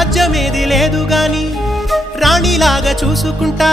రాజ్యమేది లేదు గాని రాణిలాగా చూసుకుంటా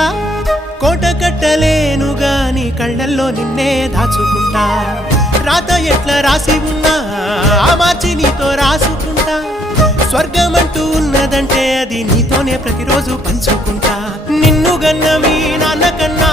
కోట కట్టలేను గాని కళ్ళల్లో నిన్నే దాచుకుంటా రాత ఎట్లా రాసి ఉన్నా ఆ మార్చి నీతో రాసుకుంటా స్వర్గమంటూ ఉన్నదంటే అది నీతోనే ప్రతిరోజు పంచుకుంటా నిన్ను గన్నవి నాన్నకన్నా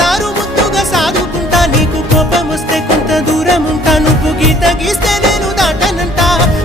లారు ముద్దుగా సాదుకుంటా నీకు కోపం వస్తే కొంత దూరం ఉంటా నువ్వు గీత గీస్తే నేను దాటనంట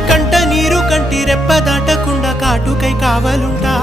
కంట నీరు కంటి రెప్ప దాటకుండా కాటుకై కావలుంటా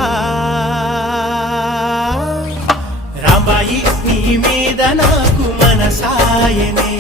రాంబాయి నీ మీద నాకు మనసాయనే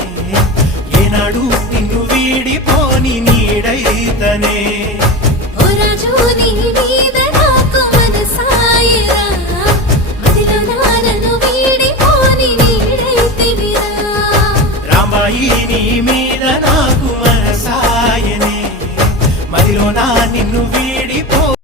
ఏనాడు నిన్ను వీడిపోని నీడైతనే